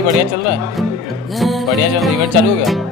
ही बढ़िया चल रहा है, बढ़िया चल रहा है। इवेंट चालू हो गया।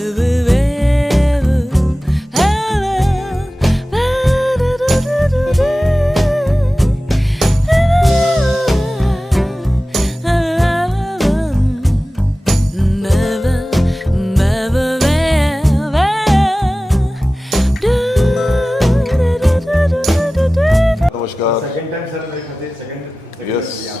यस,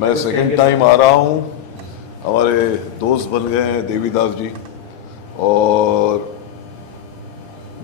मैं सेकंड टाइम आ रहा हूँ। हमारे दोस्त बन गए हैं देवीदास जी, और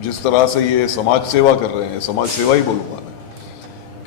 जिस तरह से ये समाज सेवा कर रहे हैं, समाज सेवा ही बोलूँगा मैं,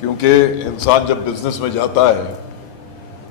क्योंकि इंसान जब बिजनेस में जाता है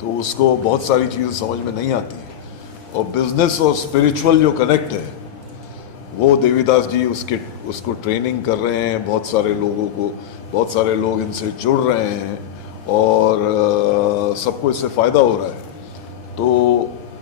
तो उसको बहुत सारी चीज़ें समझ में नहीं आती, और बिजनेस और स्पिरिचुअल जो कनेक्ट है वो देवीदास जी उसको ट्रेनिंग कर रहे हैं। बहुत सारे लोगों को, बहुत सारे लोग इनसे जुड़ रहे हैं और सबको इससे फ़ायदा हो रहा है। तो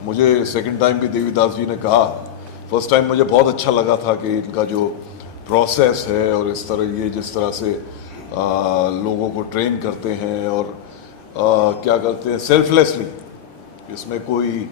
मुझे सेकंड टाइम भी देवीदास जी ने कहा, फर्स्ट टाइम मुझे बहुत अच्छा लगा था कि इनका जो प्रोसेस है और इस तरह ये जिस तरह से लोगों को ट्रेन करते हैं और क्या करते हैं सेल्फलेसली, इसमें कोई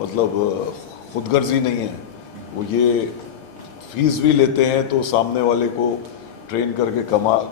मतलब खुदगर्जी नहीं है। वो ये फीस भी लेते हैं तो सामने वाले को ट्रेन करके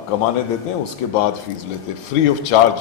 कमाने देते हैं, उसके बाद फीस लेते हैं, फ्री ऑफ चार्ज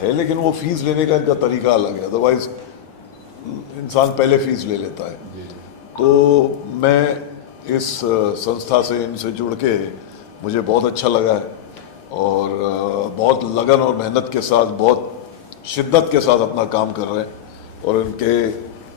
है। लेकिन वो फीस लेने का इनका तरीका अलग है, अदरवाइज इंसान पहले फीस ले लेता है। तो मैं इस संस्था से इनसे जुड़ के मुझे बहुत अच्छा लगा है, और बहुत लगन और मेहनत के साथ, बहुत शिद्दत के साथ अपना काम कर रहे हैं। और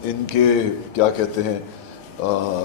इनके क्या कहते हैं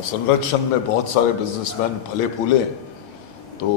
संरक्षण में बहुत सारे बिजनेसमैन फले फूले हैं। तो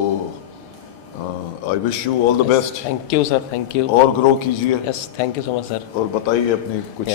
I wish you all the best. Thank you sir, thank you. और ग्रो कीजिए। Yes, thank you so much sir. और बताइए अपनी कुछ।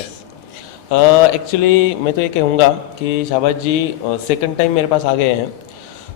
एक्चुअली मैं तो ये कहूँगा कि शाबाज जी सेकंड टाइम मेरे पास आ गए हैं।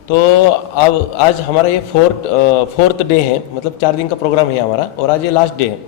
तो अब आज हमारा ये फोर्थ डे है, मतलब 4 दिन का प्रोग्राम है हमारा, और आज ये लास्ट डे है।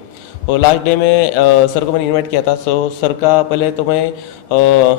और लास्ट डे में सर को मैंने इनवाइट किया था। सो सर का पहले तो मैं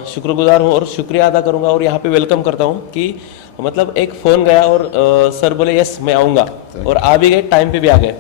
शुक्रगुजार हूँ और शुक्रिया अदा करूँगा, और यहाँ पे वेलकम करता हूँ कि मतलब एक फ़ोन गया और सर बोले यस मैं आऊँगा, और आ भी गए, टाइम पे भी आ गए।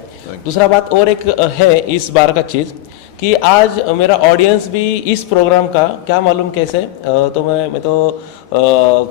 दूसरा बात और एक है इस बार का चीज़ कि आज मेरा ऑडियंस भी इस प्रोग्राम का क्या मालूम कैसे, तो मैं तो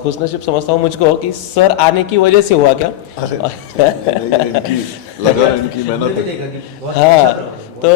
खुशनसीब समझता हूँ मुझको कि सर आने की वजह से हुआ क्या। इनकी लगन, इनकी मेहनत। हाँ, तो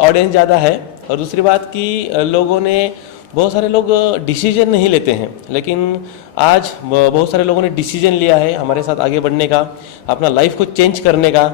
ऑडियंस ज़्यादा है। और दूसरी बात कि लोगों ने, बहुत सारे लोग डिसीजन नहीं लेते हैं, लेकिन आज बहुत सारे लोगों ने डिसीजन लिया है हमारे साथ आगे बढ़ने का, अपना लाइफ को चेंज करने का।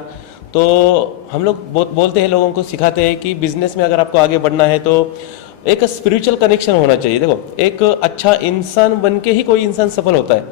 तो हम लोग बोलते हैं, लोगों को सिखाते हैं कि बिजनेस में अगर आपको आगे बढ़ना है तो एक स्पिरिचुअल कनेक्शन होना चाहिए। देखो, एक अच्छा इंसान बन के ही कोई इंसान सफल होता है।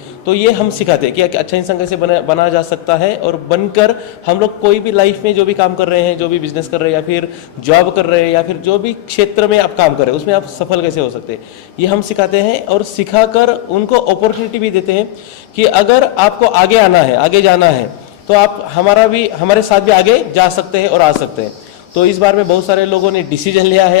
तो ये हम सिखाते हैं कि अच्छा इंसान कैसे बना जा सकता है, और बनकर हम लोग कोई भी लाइफ में जो भी काम कर रहे हैं, जो भी बिजनेस कर रहे हैं, या फिर जॉब कर रहे हैं, या फिर जो भी क्षेत्र में आप काम कर रहे हैं उसमें आप सफल कैसे हो सकते हैं, ये हम सिखाते हैं। और सिखाकर उनको अपॉर्चुनिटी भी देते हैं कि अगर आपको आगे आना है, आगे जाना है, तो आप हमारे साथ भी आगे जा सकते हैं और आ सकते हैं। तो तो इस बार में बहुत सारे लोगों ने डिसीजन लिया है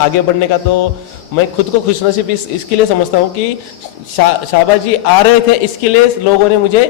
आगे बढ़ने का, तो मैं खुद को खुशनसीब इसके लिए समझता हूँ कि शाहबाज जी आ रहे थे, इसके लिए लोगों ने मुझे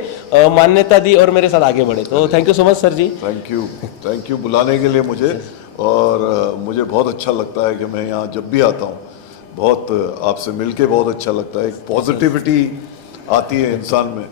मान्यता दी और मेरे साथ आगे बढ़े। तो thank you so much sir ji. Thank you बुलाने के लिए मुझे। और मुझे बहुत अच्छा लगता है कि मैं यहाँ जब भी आता हूँ, बहुत आपसे मिलके बहुत अच्छा लगता है। एक पॉजिटिविटी आती है इंसान में।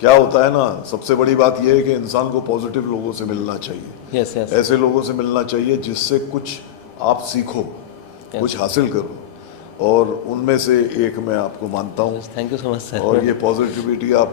क्या होता है ना, सबसे बड़ी बात यह है कि इंसान को पॉजिटिव लोगों से मिलना चाहिए। यस यस, ऐसे लोगों से मिलना चाहिए जिससे कुछ आप सीखो, कुछ हासिल करो, और उनमें से एक मैं आपको मानता हूँ। Thank you so much sir. और ये पॉजिटिविटी आप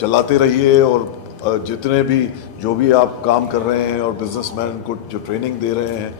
चलाते रहिए, और जितने भी जो भी आप काम कर रहे हैं और बिजनेसमैन को जो ट्रेनिंग दे रहे हैं,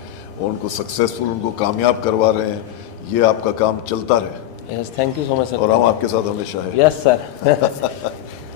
उनको सक्सेसफुल, उनको कामयाब करवा रहे हैं, ये आपका काम चलता रहे। Yes, thank you so much sir. और हम आपके साथ हमेशा है। Yes sir.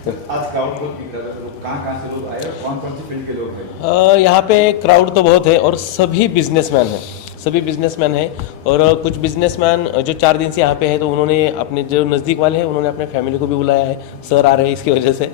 आज क्राउड बहुत दिख रहा है, कहाँ से लोग आए और कौन कौन सी फील्ड के लोग हैं? यहाँ पे क्राउड तो बहुत है और सभी बिजनेसमैन हैं, सभी बिजनेसमैन हैं। और कुछ बिजनेसमैन जो 4 दिन से यहाँ पे हैं, तो उन्होंने अपने जो नज़दीक वाले हैं उन्होंने अपने फैमिली को भी बुलाया है। सर आ रहे हैं इसकी वजह से,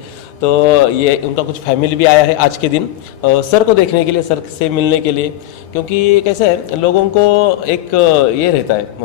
तो ये उनका कुछ फैमिली भी आया है आज के दिन सर को देखने के लिए, सर से मिलने के लिए। क्योंकि कैसे है, लोगों को एक ये रहता है,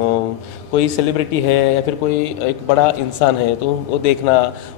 कोई सेलिब्रिटी है या फिर कोई एक बड़ा इंसान है, तो वो देखना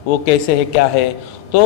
वो कैसे है क्या है। तो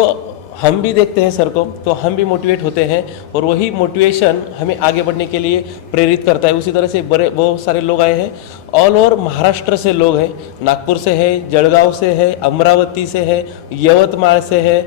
हम भी देखते हैं सर को, तो हम भी मोटिवेट होते हैं और वही मोटिवेशन हमें आगे बढ़ने के लिए प्रेरित करता है। उसी तरह से बहुत सारे लोग आए हैं, ऑल ओवर महाराष्ट्र से लोग हैं, नागपुर से है, जळगाव से है, अमरावती से है, यवतमाळ से है,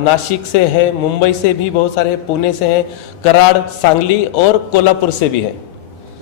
नासिक से है, मुंबई से भी बहुत सारे, पुणे से हैं, कराड़, सांगली और कोल्हापुर से भी है।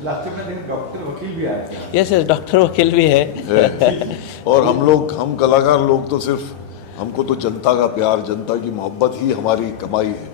लास्ट में डॉक्टर वकील भी आए थे। यस यस, डॉक्टर वकील भी है। और हम कलाकार लोग तो सिर्फ, हमको तो जनता का प्यार, जनता की मोहब्बत ही हमारी कमाई है।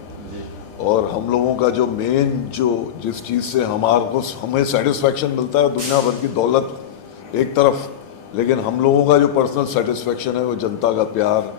और हम लोगों का जो मेन, जो जिस चीज़ से हमें सेटिस्फैक्शन मिलता है, दुनिया भर की दौलत एक तरफ, लेकिन हम लोगों का जो पर्सनल सेटिस्फैक्शन है वो जनता का प्यार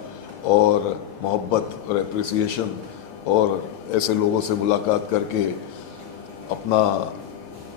और मोहब्बत और एप्रिसिएशन, और ऐसे लोगों से मुलाकात करके अपना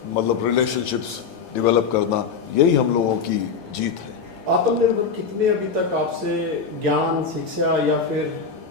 मतलब रिलेशनशिप्स डेवलप करना, यही हम लोगों की जीत है। आत्मनिर्भर कितने अभी तक आपसे ज्ञान, शिक्षा या फिर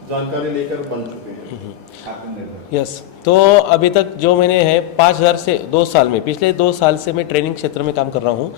जानकारी लेकर बन चुके हैं? आत्मनिर्भर। यस, तो अभी तक जो मैंने है 5,000 से 2 साल में, पिछले 2 साल से मैं ट्रेनिंग क्षेत्र में काम कर रहा हूँ।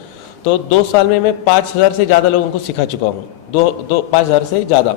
तो 2 साल में मैं 5,000 से ज़्यादा लोगों को सिखा चुका हूँ। 5,000 से ज़्यादा,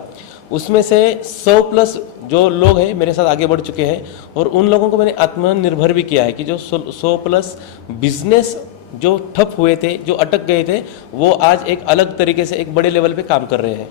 उसमें से 100 प्लस जो लोग हैं मेरे साथ आगे बढ़ चुके हैं। और उन लोगों को मैंने आत्मनिर्भर भी किया है कि जो 100 प्लस बिजनेस जो ठप हुए थे, जो अटक गए थे, वो आज एक अलग तरीके से एक बड़े लेवल पे काम कर रहे हैं।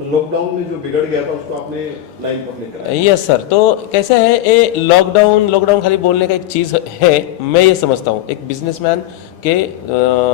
लॉकडाउन में जो बिगड़ गया था उसको आपने लाइन पर लेकर आए। यस सर, तो कैसे है, ये लॉकडाउन खाली बोलने का एक चीज़ है, मैं ये समझता हूँ एक बिजनेसमैन के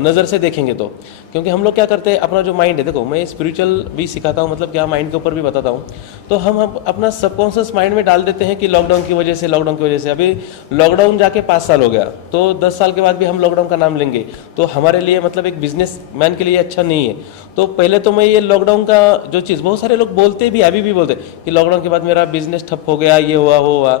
नज़र से देखेंगे तो। क्योंकि हम लोग क्या करते हैं, अपना जो माइंड है, देखो मैं स्पिरिचुअल भी सिखाता हूँ, मतलब क्या माइंड के ऊपर भी बताता हूँ। तो हम अपना सबकॉन्शियस माइंड में डाल देते हैं कि लॉकडाउन की वजह से अभी लॉकडाउन जाके 5 साल हो गया, तो 10 साल के बाद भी हम लॉकडाउन का नाम लेंगे, तो हमारे लिए मतलब एक बिजनेसमैन के लिए अच्छा नहीं है। तो पहले तो मैं ये लॉकडाउन का जो चीज़, बहुत सारे लोग बोलते भी, अभी भी बोलते कि लॉकडाउन के बाद मेरा बिजनेस ठप हो गया, ये हुआ वो हुआ।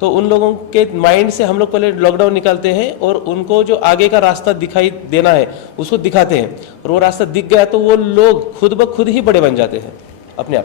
तो उन लोगों के माइंड से हम लोग पहले लॉकडाउन निकालते हैं और उनको जो आगे का रास्ता दिखाई देना है उसको दिखाते हैं, और वो रास्ता दिख गया तो वो लोग खुद ब खुद ही बड़े बन जाते हैं अपने आप।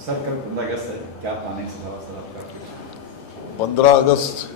सर कल 15 अगस्त है, क्या प्लानिंग है सर आपका? 15 अगस्त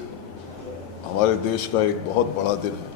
हमारे देश का एक बहुत बड़ा दिन है।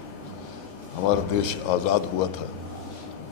हमारा देश आज़ाद हुआ था,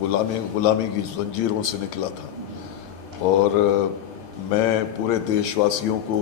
गुलामी की जंजीरों से निकला था। और मैं पूरे देशवासियों को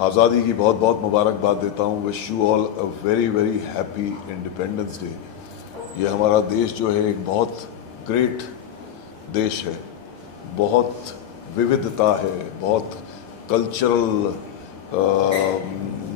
आज़ादी की बहुत बहुत मुबारकबाद देता हूँ। Wish you all a very very happy independence day. ये हमारा देश जो है एक बहुत ग्रेट देश है, बहुत विविधता है, बहुत कल्चरल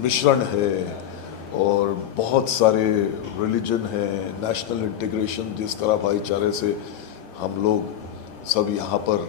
मिश्रण है, और बहुत सारे रिलीजन है, नेशनल इंटीग्रेशन, जिस तरह भाईचारे से हम लोग सब यहाँ पर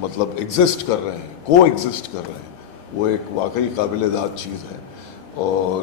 मतलब एग्जिस्ट कर रहे हैं, को एग्जिस्ट कर रहे हैं, वो एक वाकई काबिल-ए-दाद चीज़ है। और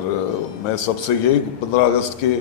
मैं सबसे यही 15 अगस्त के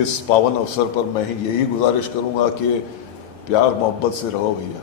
इस पावन अवसर पर मैं यही गुजारिश करूँगा कि प्यार मोहब्बत से रहो भैया।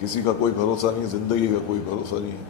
किसी का कोई भरोसा नहीं, ज़िंदगी का कोई भरोसा नहीं है।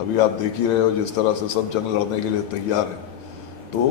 अभी आप देख ही रहे हो जिस तरह से सब जंग लड़ने के लिए तैयार हैं। तो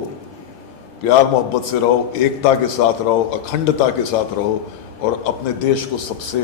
प्यार मोहब्बत से रहो, एकता के साथ रहो, अखंडता के साथ रहो, और अपने देश को सबसे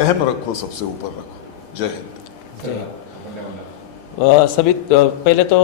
अहम रखो, सबसे ऊपर रखो। जय हिंद। पहले तो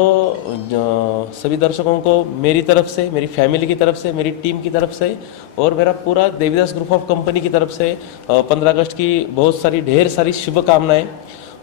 सभी दर्शकों को मेरी तरफ से, मेरी फैमिली की तरफ से, मेरी टीम की तरफ से और मेरा पूरा देवीदास ग्रुप ऑफ कंपनी की तरफ से 15 अगस्त की बहुत सारी ढेर सारी शुभकामनाएं।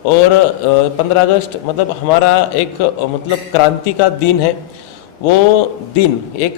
और 15 अगस्त मतलब हमारा एक मतलब क्रांति का दिन है। वो दिन एक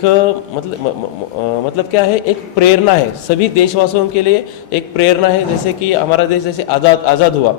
मतलब क्या है, एक प्रेरणा है सभी देशवासियों के लिए, एक प्रेरणा है। जैसे कि हमारा देश जैसे आज़ाद हुआ,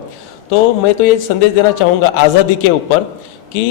तो मैं तो ये संदेश देना चाहूँगा आज़ादी के ऊपर कि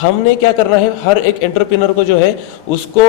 हमने क्या करना है, हर एक एंटरप्रेन्योर को जो है उसको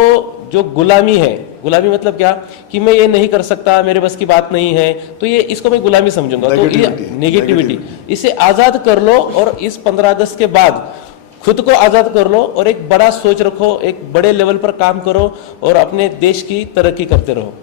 जो गुलामी है, गुलामी मतलब क्या कि मैं ये नहीं कर सकता, मेरे बस की बात नहीं है, तो ये इसको मैं गुलामी समझूंगा। तो ये नेगेटिविटी, इसे आज़ाद कर लो और इस 15 अगस्त के बाद खुद को आज़ाद कर लो और एक बड़ा सोच रखो, एक बड़े लेवल पर काम करो और अपने देश की तरक्की करते रहो।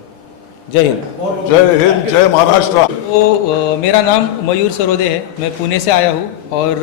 जय हिंद। जय हिंद, जय महाराष्ट्र। तो मेरा नाम मयूर सरोदे है, मैं पुणे से आया हूँ और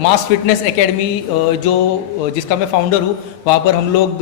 मास फिटनेस एकेडमी जो जिसका मैं फाउंडर हूँ, वहाँ पर हम लोग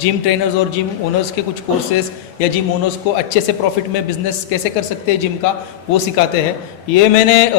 जिम ट्रेनर्स और जिम ओनर्स के कुछ कोर्सेज या जिम ओनर्स को अच्छे से प्रॉफिट में बिजनेस कैसे कर सकते हैं जिम का, वो सिखाते हैं। ये मैंने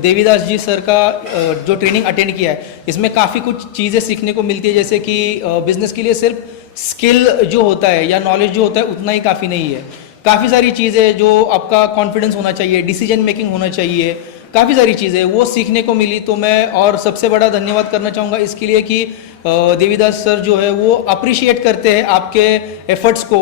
देवीदास जी सर का जो ट्रेनिंग अटेंड किया है, इसमें काफ़ी कुछ चीज़ें सीखने को मिलती है। जैसे कि बिजनेस के लिए सिर्फ स्किल जो होता है या नॉलेज जो होता है उतना ही काफ़ी नहीं है, काफ़ी सारी चीज़ें जो आपका कॉन्फिडेंस होना चाहिए, डिसीजन मेकिंग होना चाहिए, काफ़ी सारी चीज़ें वो सीखने को मिली। तो मैं और सबसे बड़ा धन्यवाद करना चाहूँगा इसके लिए कि देवीदास सर जो है वो अप्रिशिएट करते हैं आपके एफर्ट्स को,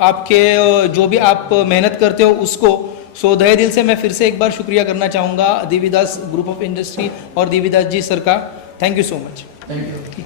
आपके जो भी आप मेहनत करते हो उसको। सो तहे दिल से मैं फिर से एक बार शुक्रिया करना चाहूँगा देवीदास ग्रुप ऑफ इंडस्ट्री और देवीदास जी सर का। Thank you so much.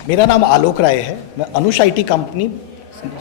मेरा नाम आलोक राय है, मैं अनुष IT कंपनी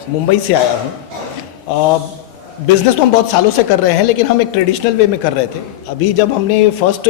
मुंबई से आया हूँ। बिज़नेस तो हम बहुत सालों से कर रहे हैं, लेकिन हम एक ट्रेडिशनल वे में कर रहे थे। अभी जब हमने फर्स्ट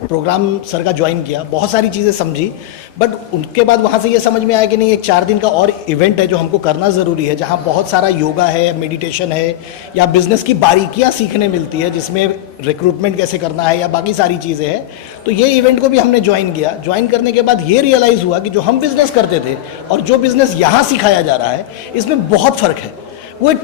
प्रोग्राम सर का ज्वाइन किया, बहुत सारी चीज़ें समझी, बट उनके बाद वहाँ से ये समझ में आया कि नहीं, एक 4 दिन का और इवेंट है जो हमको करना ज़रूरी है, जहाँ बहुत सारा योगा है, मेडिटेशन है या बिज़नेस की बारीकियाँ सीखने मिलती है, जिसमें रिक्रूटमेंट कैसे करना है या बाकी सारी चीज़ें हैं। तो ये इवेंट को भी हमने ज्वाइन किया। ज्वाइन करने के बाद ये रियलाइज़ हुआ कि जो हम बिज़नेस करते थे और जो बिज़नेस यहाँ सिखाया जा रहा है, इसमें बहुत फ़र्क है। वो एक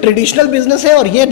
ट्रेडिशनल बिजनेस है और ये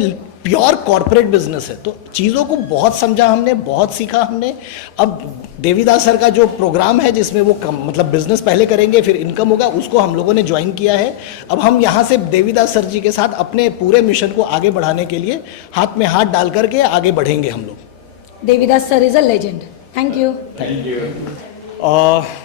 प्योर कॉर्पोरेट बिजनेस है। तो चीज़ों को बहुत समझा हमने, बहुत सीखा हमने। अब देवीदास सर का जो प्रोग्राम है जिसमें वो मतलब बिजनेस पहले करेंगे फिर इनकम होगा, उसको हम लोगों ने ज्वाइन किया है। अब हम यहाँ से देवीदास सर जी के साथ अपने पूरे मिशन को आगे बढ़ाने के लिए हाथ में हाथ डाल करके आगे बढ़ेंगे हम लोग। Devidas sir is a legend. Thank you.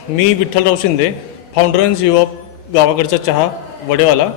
Me Vitthalrao Shinde, founder and CEO of Gavakadcha Chaha Vadewala.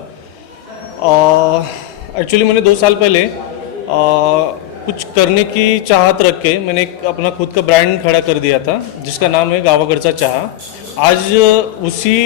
Actually मैंने 2 साल पहले कुछ करने की चाहत रख के मैंने एक अपना खुद का ब्रांड खड़ा कर दिया था जिसका नाम है गावाकडचा चहा। आज उसी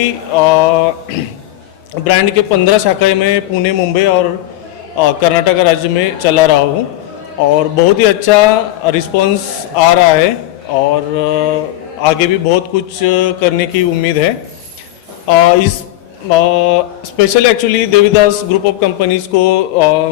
ब्रांड के 15 शाखाएं मैं पुणे, मुंबई और कर्नाटक राज्य में चला रहा हूँ और बहुत ही अच्छा रिस्पांस आ रहा है और आगे भी बहुत कुछ करने की उम्मीद है। इस specially actually Devidas group of companies को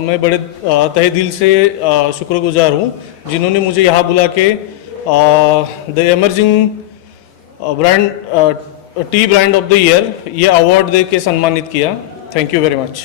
मैं बड़े तहे दिल से शुक्रगुजार हूँ जिन्होंने मुझे यहाँ बुला के the emerging brand tea brand of the year ये अवार्ड दे के सम्मानित किया। Thank you very much.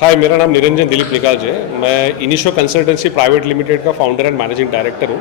Hi, मेरा नाम निरंजन दिलीप निकाज है। मैं इनिशियो कंसल्टेंसी प्राइवेट लिमिटेड का फाउंडर एंड मैनेजिंग डायरेक्टर हूँ।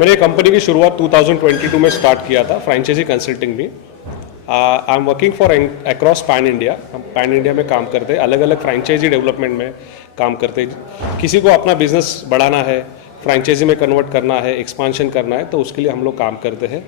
मैंने कंपनी की शुरुआत 2022 में स्टार्ट किया था फ्रेंचाइजी कंसल्टिंग में। I am working for across pan India. हम पैन इंडिया में काम करते हैं, अलग अलग फ्रेंचाइजी डेवलपमेंट में काम करते हैं। किसी को अपना बिजनेस बढ़ाना है, फ्रेंचाइजी में कन्वर्ट करना है, एक्सपांशन करना है, तो उसके लिए हम लोग काम करते हैं।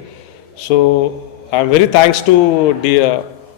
So I am very thanks to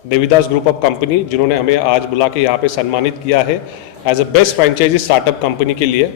Devidas group of company जिन्होंने हमें आज बुला के यहाँ पे सम्मानित किया है as a best franchise startup company के लिए।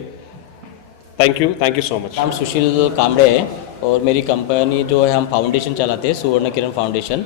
Thank you so much. नाम सुशील कामड़े है और मेरी कंपनी जो है हम फाउंडेशन चलाते हैं, सुवर्ण किरण फाउंडेशन।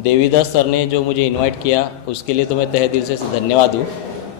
देवीदास सर ने जो मुझे इनवाइट किया उसके लिए तो मैं तहे दिल से धन्यवाद हूँ।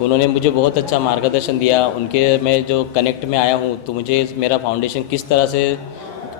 उन्होंने मुझे बहुत अच्छा मार्गदर्शन दिया। उनके मैं जो कनेक्ट में आया हूँ तो मुझे मेरा फाउंडेशन किस तरह से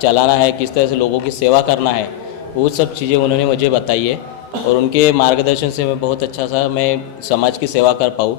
चलाना है, किस तरह से लोगों की सेवा करना है, वो सब चीज़ें उन्होंने मुझे बताई है और उनके मार्गदर्शन से मैं बहुत अच्छा सा मैं समाज की सेवा कर पाऊँ,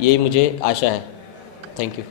यही मुझे आशा है। Thank you.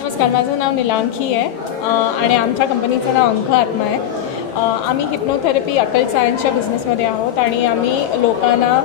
नमस्कार, माझं नाव निलांकी आहे आणि आमच्या कंपनीचं नाव अंक आत्मा आहे। आम्ही हिप्नोथेरपी अकल्ट सायन्सच्या बिझनेसमध्ये आहोत आणि आम्ही लोकांना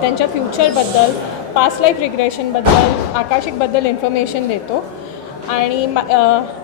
त्यांच्या फ्युचरबद्दल, पास्ट लाईफ रिग्रेशनबद्दल, आकाशिकबद्दल इन्फॉर्मेशन देतो आणि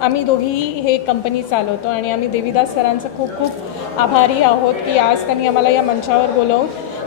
आम्ही दोघीही हे कंपनी चालवतो आणि आम्ही देवीदास सरांचं खूप खूप आभारी आहोत की आज त्यांनी आम्हाला या मंचावर बोलवून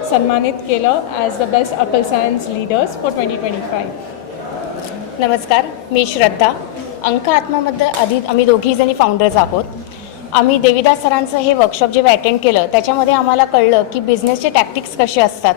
सन्मानित केलं ॲज द बेस्ट अकल सायन्स लीडर्स फॉर 2025. नमस्कार, मी श्रद्धा. अंक आत्मामध्ये आधी आम्ही दोघीजणी फाउंडर्स आहोत. आम्ही देवीदास सरांचं हे वर्कशॉप जेव्हा अटेंड केलं त्याच्यामध्ये आम्हाला कळलं की बिझनेसचे टॅक्टिक्स कसे असतात,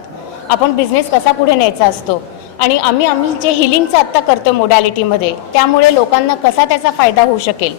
आपण बिझनेस कसा पुढे न्यायचा असतो आणि आम्ही जे हिलिंगचं आत्ता करतो मोडॅलिटीमध्ये त्यामुळे लोकांना कसा त्याचा फायदा होऊ शकेल.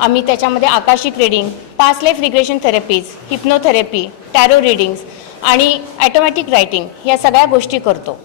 आम्ही त्याच्यामध्ये Akashic reading, past life regression therapies, हिप्नोथेरपी, tarot readings आणि ॲटोमॅटिक रायटिंग या सगळ्या गोष्टी करतो.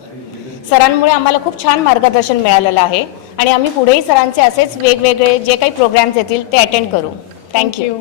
सरांमुळे आम्हाला खूप छान मार्गदर्शन मिळालेलं आहे आणि आम्ही पुढेही सरांचे असेच वेगवेगळे जे काही प्रोग्राम्स येतील ते अटेंड करू. Thank you.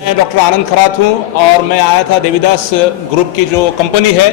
मैं डॉक्टर आनंद खरात हूँ और मैं आया था देवीदास ग्रुप की जो कंपनी है,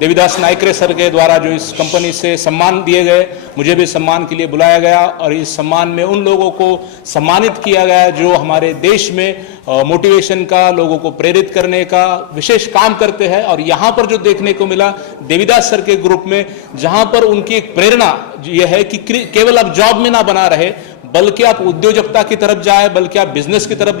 देवीदास नाइकरे सर के द्वारा जो इस कंपनी से सम्मान दिए गए, मुझे भी सम्मान के लिए बुलाया गया और इस सम्मान में उन लोगों को सम्मानित किया गया जो हमारे देश में मोटिवेशन का, लोगों को प्रेरित करने का विशेष काम करते हैं. और यहाँ पर जो देखने को मिला देवीदास सर के ग्रुप में, जहाँ पर उनकी एक प्रेरणा ये है कि केवल अब जॉब में ना बना रहे बल्कि आप उद्योजकता की तरफ जाए, बल्कि आप बिजनेस की तरफ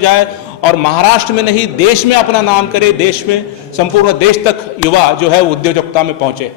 जाए और महाराष्ट्र में नहीं देश में अपना नाम करे, देश में संपूर्ण देश तक युवा जो है उद्योजकता में पहुंचे.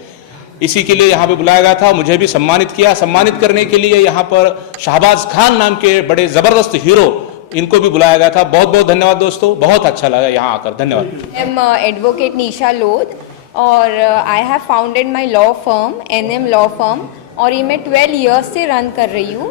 इसी के लिए यहाँ पे बुलाया गया था. मुझे भी सम्मानित किया. सम्मानित करने के लिए यहाँ पर शाहबाज खान नाम के बड़े जबरदस्त हीरो, इनको भी बुलाया गया था. बहुत बहुत धन्यवाद दोस्तों, बहुत अच्छा लगा यहाँ आकर. धन्यवाद. आई एम एडवोकेट निशा लोध और I have founded my law firm NM law firm और ये मैं 12 इयर्स से रन कर रही हूँ.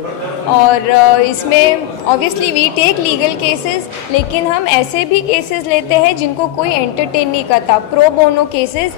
और इसमें obviously we take legal cases, लेकिन हम ऐसे भी केसेस लेते हैं जिनको कोई एंटरटेन नहीं करता, pro bono cases.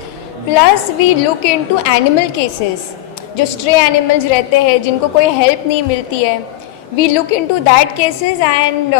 Plus we look into animal cases, जो स्ट्रे एनिमल्स रहते हैं जिनको कोई हेल्प नहीं मिलती है. We look into that cases and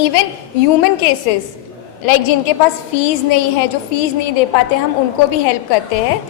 even human cases, like जिनके पास फीस नहीं है, जो फीस नहीं दे पाते, हम उनको भी हेल्प करते हैं.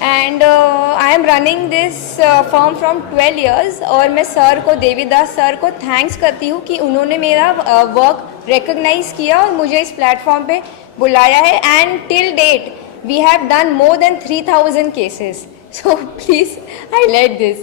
And I am running this firm from 12 years और मैं सर को, देवीदास सर को थैंक्स करती हूँ कि उन्होंने मेरा वर्क रिकग्नाइज किया और मुझे इस प्लेटफॉर्म पे बुलाया है. And till date we have done more than 3000 cases. So please highlight this.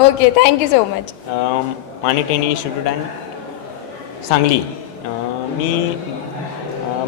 Okay, thank you so much. माने ट्रेनिंग इन्स्टिट्यूट आणि सांगली. मी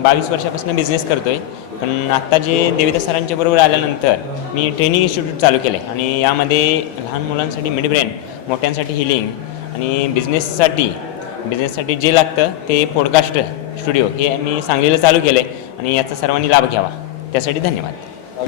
22 वर्षापासून बिझनेस करतो आहे, पण आत्ता जे देवीदास सरांच्या बरोबर आल्यानंतर मी ट्रेनिंग इन्स्टिट्यूट चालू केलं आहे आणि यामध्ये लहान मुलांसाठी मिड ब्रेन, मोठ्यांसाठी हिलिंग आणि बिझनेससाठी जे लागतं ते पॉडकास्ट स्टुडिओ हे मी सांगलीला चालू केलं आहे आणि याचा सर्वांनी लाभ घ्यावा. त्यासाठी धन्यवाद.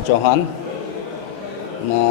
चौहान.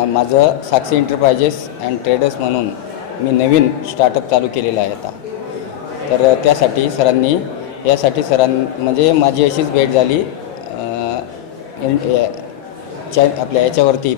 माझं साक्षी एंटरप्राइजेस अँड ट्रेडर्स म्हणून मी नवीन स्टार्टअप चालू केलेलं आहे आता. तर त्यासाठी सरांनी म्हणजे माझी अशीच भेट झाली आपल्या याच्यावरती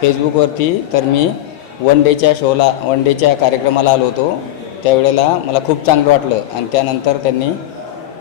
फेसबुकवरती. तर मी वन डेच्या कार्यक्रमाला आलो होतो. त्यावेळेला मला खूप चांगलं वाटलं आणि त्यानंतर त्यांनी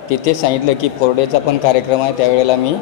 तिथे सांगितलं की 4 डेचा पण कार्यक्रम आहे. त्यावेळेला मी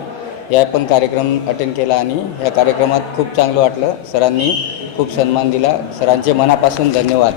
या पण कार्यक्रम अटेंड केला आणि ह्या कार्यक्रमात खूप चांगलं वाटलं. सरांनी खूप सन्मान दिला. सरांचे मनापासून धन्यवाद.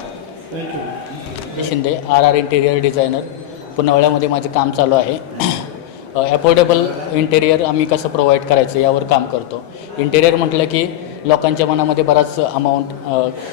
शिंदे, RR इंटेरियर डिझायनर, पुनावळ्यामध्ये माझे काम चालू आहे. अफोर्डेबल इंटेरियर आम्ही कसं प्रोव्हाइड करायचं यावर काम करतो. इंटेरियर म्हटलं की लोकांच्या मनामध्ये बराच अमाऊंट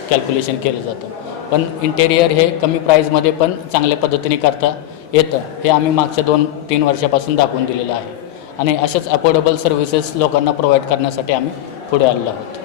कॅल्क्युलेशन केलं जातं, पण इंटेरियर हे कमी प्राईजमध्ये पण चांगल्या पद्धतीने करता येतं हे आम्ही मागच्या 2-3 वर्षापासून दाखवून दिलेलं आहे आणि अशाच अफोर्डेबल सर्व्हिसेस लोकांना प्रोव्हाइड करण्यासाठी आम्ही पुढे आलेलो आहोत.